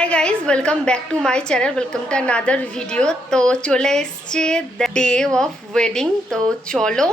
Hi guys, welcome back to my channel, welcome to another video. তো চলে এসছে the day of wedding. তো চলো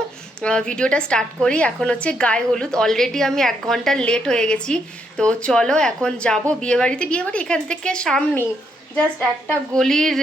ভিডিওটা স্টার্ট করি। এখন হচ্ছে গায়ে হলুদ। অলরেডি আমি 1 ঘন্টা লেট হয়ে গেছি। তো চলো এখন যাব বিয়েবাড়িতে। বিয়েবাড়ি এখান থেকে সামনেই, জাস্ট একটা গলির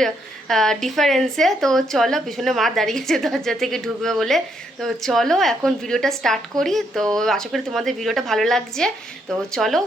ডিফারেন্সে। তো চলো, পিছনে মা দাঁড়িয়ে গেছে দরজা থেকে ঢুকবে বলে। তো চলো এখন ভিডিওটা স্টার্ট করি। তো আশা করি তোমাদের ভিডিওটা ভালো লাগছে। তো চলো,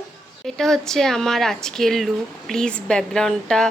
এটা হচ্ছে আমার আজকের লুক। প্লিজ ব্যাকগ্রাউন্ডটা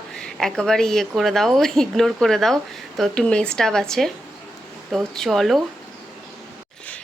একেবারে করে দাও, ইগনোর করে দাও। তো একটু মেকআপ আছে। তো চলো,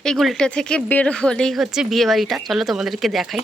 এই গলিটা থেকে বের হলেই হচ্ছে বিয়েবাড়িটা। চলো তোমাদেরকে দেখাই।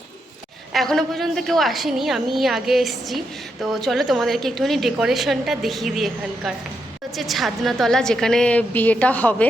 এখনও পর্যন্ত কেউ আসেনি, আমি আগে এসেছি। তো চলো তোমাদেরকে একটুখানি ডেকোরেশনটা দেখিয়ে দিই। এখানকার হচ্ছে ছাদনাতলা, যেখানে বিয়েটা হবে।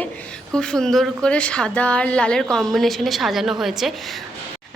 খুব সুন্দর করে সাদা আর লালের কম্বিনেশনে সাজানো হয়েছে।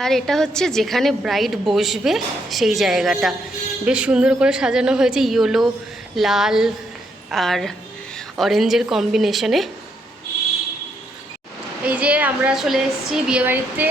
আর এটা হচ্ছে যেখানে ব্রাইড বসবে সেই জায়গাটা বেশ সুন্দর করে সাজানো হয়েছে, ইয়েলো, লাল আর অরেঞ্জের কম্বিনেশনে। এই যে আমরা চলে এসেছি বিয়েবাড়িতে।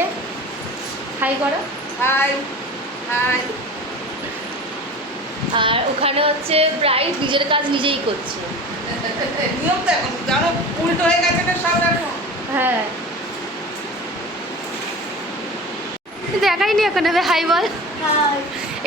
হাই করো। High high. আর ওখানে হচ্ছে ব্রাইড নিজের কাজ নিজেই করছে। নিয়ম তো এখন জানো উল্টো হয়ে গেছে না সব এখন। হ্যাঁ, দেখাইনি এখন। হবে হাই বল।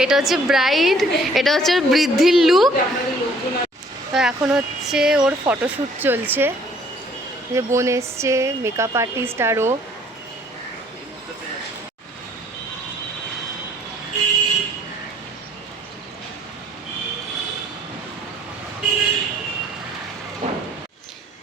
এটা হচ্ছে ব্রাইড, এটা হচ্ছে ওর বৃদ্ধির লুক। তো এখন হচ্ছে ওর ফটোশ্যুট চলছে। যে বোন এসছে, মেকআপ আর্টিস্ট আরও।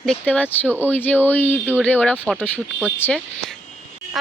দেখতে পাচ্ছ ওই যে ওই দূরে ওরা ফটোশ্যুট করছে।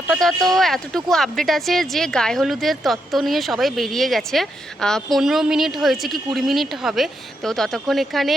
আপাতত এতটুকু আপডেট আছে যে গায়ে হলুদের তত্ত্ব নিয়ে সবাই বেরিয়ে গেছে। 15 মিনিট হয়েছে কি 20 মিনিট হবে। তো ততক্ষণ এখানে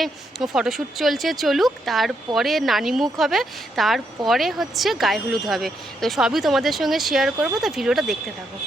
ফটোশ্যুট চলছে, চলুক। তারপরে নানিমুখ হবে, তারপরে হচ্ছে গায়ে হলুদ হবে। তো সবই তোমাদের সঙ্গে শেয়ার করবো। তো ভিডিওটা দেখতে থাকো।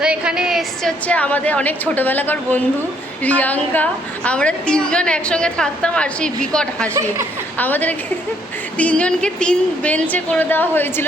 তো এখানে এসছে হচ্ছে আমাদের অনেক ছোটোবেলাকার বন্ধু রিয়াঙ্কা। আমরা 3 জন একসঙ্গে থাকতাম আর সেই বিকট হাসি। আমাদের 3 জনকে 3 বেঞ্চে করে দেওয়া হয়েছিল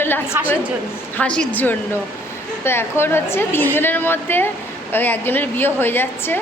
হাসির জন্য। তো এখন হচ্ছে 3 জনের মধ্যে ওই একজনের বিয়ে হয়ে যাচ্ছে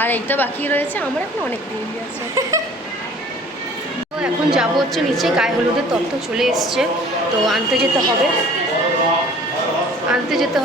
আর এইটা বাকি রয়েছে। আমরা এখন অনেক দেরি আছে। তো এখন যাবো হচ্ছে নিচে। গায়ে হলুদের তত্ত্ব চলে এসছে, তো আনতে যেতে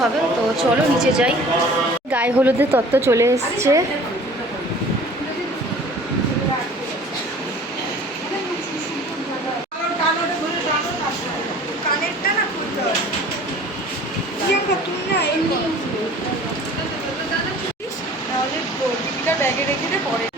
হবে। তো চলো নিচে যাই। গায়ে হলুদের তত্ত্ব চলে এসছে।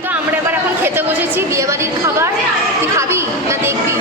তো আমরা এবার এখন খেতে বসেছি বিয়েবাড়ির খাবার। তুই খাবি না দেখবি?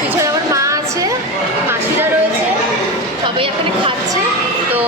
পিছনে আমার মা আছে, মাসিরা রয়েছে, সবাই এখানে খাচ্ছে। তো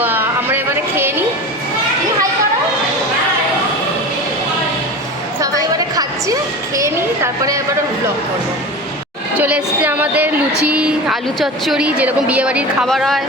আমরা এবারে খেয়ে নিই। সবাই এবারে খাচ্ছি, খেয়ে নিই, তারপরে এবারে ব্লগ করবো। চলে এসছে আমাদের লুচি, আলু চচ্চড়ি, যেরকম বিয়েবাড়ির খাবার হয়।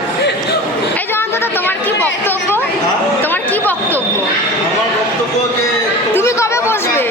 এই জানো দাদা, তোমার কি বক্তব্য? তোমার কি বক্তব্য? আমার বক্তব্য যে তুমি কবে বসবে?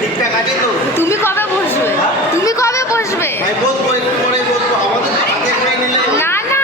ঠিকঠাক আছে তো? তুমি কবে বসবে? তুমি কবে বসবে? আমি বলবো, একটু পরে বলবো। আমাদের হাতে খাই নিলে না না,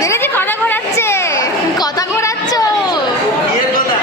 দেখেছি কথা ঘোরাচ্ছে, কথা ঘোরাচ্ছ। বিয়ের কথা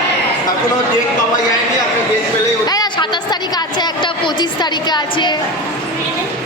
এখনো ডেট পাওয়া যায়নি। আপনি ডেট পেলেই 27 তারিখ আছে, একটা 25 তারিখে আছে।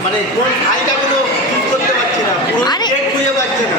মানে কোন খাইটা কোনো চুজ করতে পারছি না, কোন আরে ডেট খুঁজে পাচ্ছি না।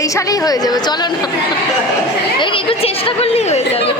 এই সালেই হয়ে যাবে, চলো না। এই একটু চেষ্টা করলেই হয়ে যাবে।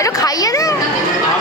একটু খাইয়ে দে।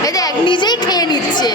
এই দেখ নিজেই খেয়ে নিচ্ছে।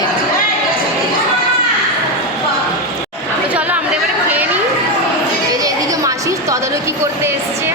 তো চলো আমরা এবারে খেয়ে নিই। এই যে এদিকে মাসি তদারকি করতে এসছে।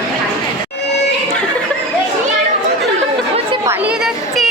পালিয়ে যাচ্ছি।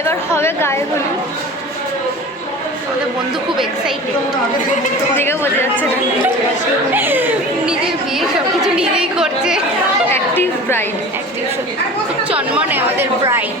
এবার হবে গায়ে হলুদ। আমাদের বন্ধু খুব এক্সাইটেড, দেখে বোঝা যাচ্ছে না। নিজের বিয়ে সব কিছু নিজেই করছে। অ্যাক্টিভ ব্রাইড, অ্যাক্টিভ চন্মনে আমাদের ব্রাইড।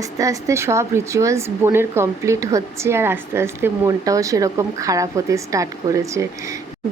আস্তে আস্তে সব রিচুয়ালস বোনের কমপ্লিট হচ্ছে আর আস্তে আস্তে মনটাও সেরকম খারাপ হতে স্টার্ট করেছে।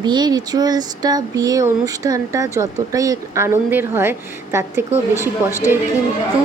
বিয়ে রিচুয়ালসটা, বিয়ে অনুষ্ঠানটা যতটাই আনন্দের হয় তার থেকেও বেশি কষ্টের কিন্তু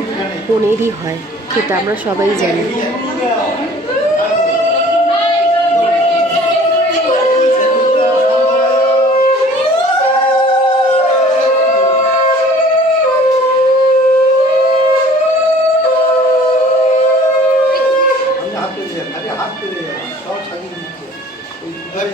বোনেরই হয়, সেটা আমরা সবাই জানি।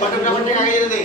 ফটোগ্রাফারটা আগে দে।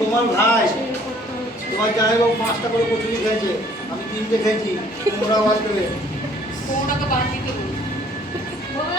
তোমার ভাই, তোমার জামাই বাবু 5টা করে কচুরি খেয়েছে, আমি 3টে খেয়েছি, তোমরা আওয়াজ দেবে। কোনটাকে বাদ দিতে বলি।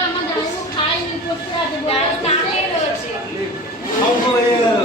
আমার জামাইবাবু খায়নি, করতে আছে, বলে নামে রয়েছে। ধ্বংস হয়ে গেল।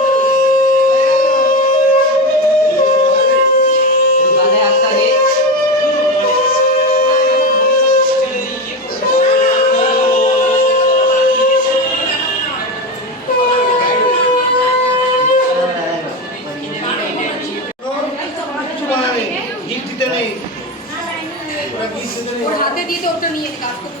ওর হাতে দিয়ে তো ওটা নিয়ে কাজ করতে।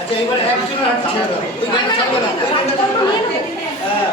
আচ্ছা এবার একজনের হাত ছেড়ে দাও, ওই গাড়ি ছাড়বে না, হ্যাঁ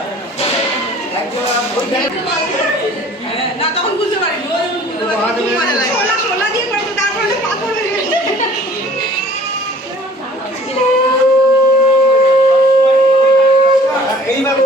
একজন ওই গাড়ি না তখন বুঝতে পারিনি, ও যখন বুঝতে পারি মজা লাগে। শোলা দিয়ে করে তো তারপরে পাথর হয়ে গেছে। এইবার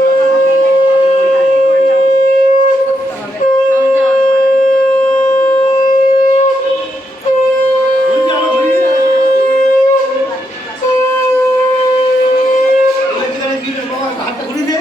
হাতটা ঘুরিয়ে দে।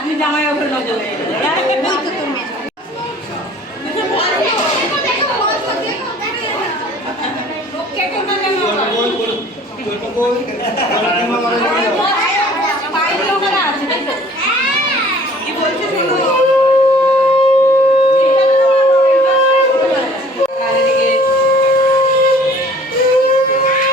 আমি জামাই ওপরে নজর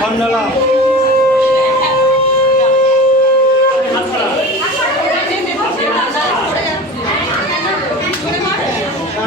খন্ডলা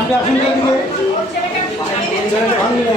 আপনি আসুন ভাঙি না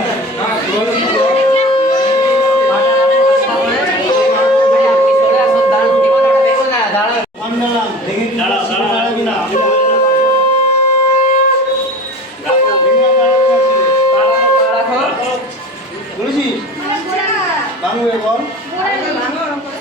ভালো করে বল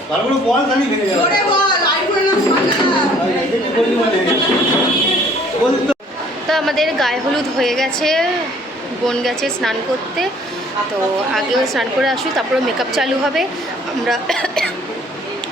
ভালো করে বল তাহলে ভেঙে যাবে জোরে বল, লাইট করে না, ভয় না। কি বললি মানে বলতে তো আমাদের গায়ে হলুদ হয়ে গেছে, বোন গেছে স্নান করতে। তো আগেও স্নান করে আসি, তারপরে মেকআপ চালু হবে। আমরা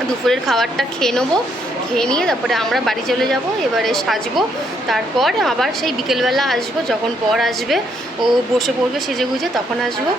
দুপুরের খাবারটা খেয়ে নেবো, খেয়ে নিয়ে তারপরে আমরা বাড়ি চলে যাব। এবারে সাজবো, তারপর আবার সেই বিকেলবেলা আসবো, যখন বর আসবে ও বসে পড়বে সেজে গুজে, তখন আসবো।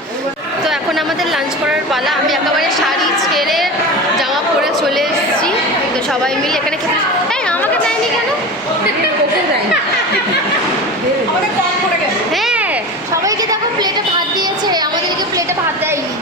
তো এখন আমাদের লাঞ্চ করার পালা। আমি একেবারে শাড়ি ছেড়ে জামা পরে চলে এসেছি। তো সবাই মিলে এখানে খেতে, হ্যাঁ আমাকে দেয়নি কেন? আমাদের কম পড়ে গেছে। হ্যাঁ সবাইকে দেখো প্লেটে ভাত দিয়েছে, আমাদেরকে প্লেটে ভাত দেয়নি।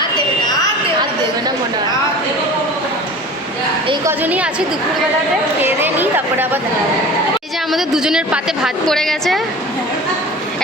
আর দেবে না, আর দেবে আর না। দেবে না মনে হয়। আর দেবে না। এই কজনই আছি দুপুরবেলাতে, খেয়ে দিয়ে নিই তারপরে আবার দেখা হবে। এই যে আমাদের দুজনের পাতে ভাত পড়ে গেছে।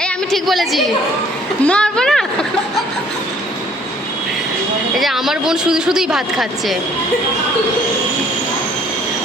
এই আমি ঠিক বলেছি, মারবো না। এই যে আমার বোন শুধু শুধুই ভাত খাচ্ছে।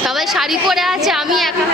সবাই শাড়ি পরে আছে, আমি একা,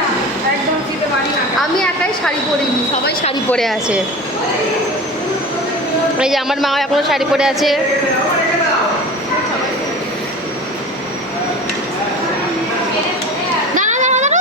একদম দিতে পারি না। আমি একাই শাড়ি পরিনি, সবাই শাড়ি পরে আছে। এই যে আমার মা এখনো শাড়ি পরে আছে। না না না না না,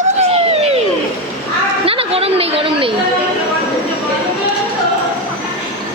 না না গরম নেই, গরম নেই।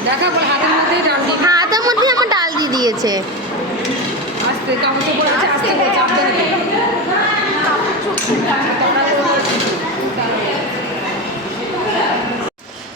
দেখা বল, হাতের মধ্যেই ডাল দিবি। হাতের মধ্যে আমার ডাল দিয়ে দিয়েছে। আস্তে কাগজে পড়ে আছে, আস্তে করে চাপ দেবে।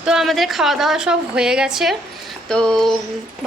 তো আমাদের খাওয়া দাওয়া সব হয়ে গেছে। তো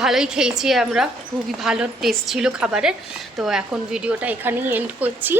ভালোই খেয়েছি আমরা, খুবই ভালো টেস্ট ছিল খাবারের। তো এখন ভিডিওটা এখানেই এন্ড করছি।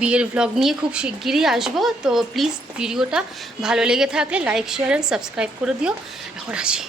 বিয়ের ব্লগ নিয়ে খুব শিগগিরই আসবো। তো প্লিজ ভিডিওটা ভালো লেগে থাকলে লাইক শেয়ার অ্যান্ড সাবস্ক্রাইব করে দিও। এখন আসি।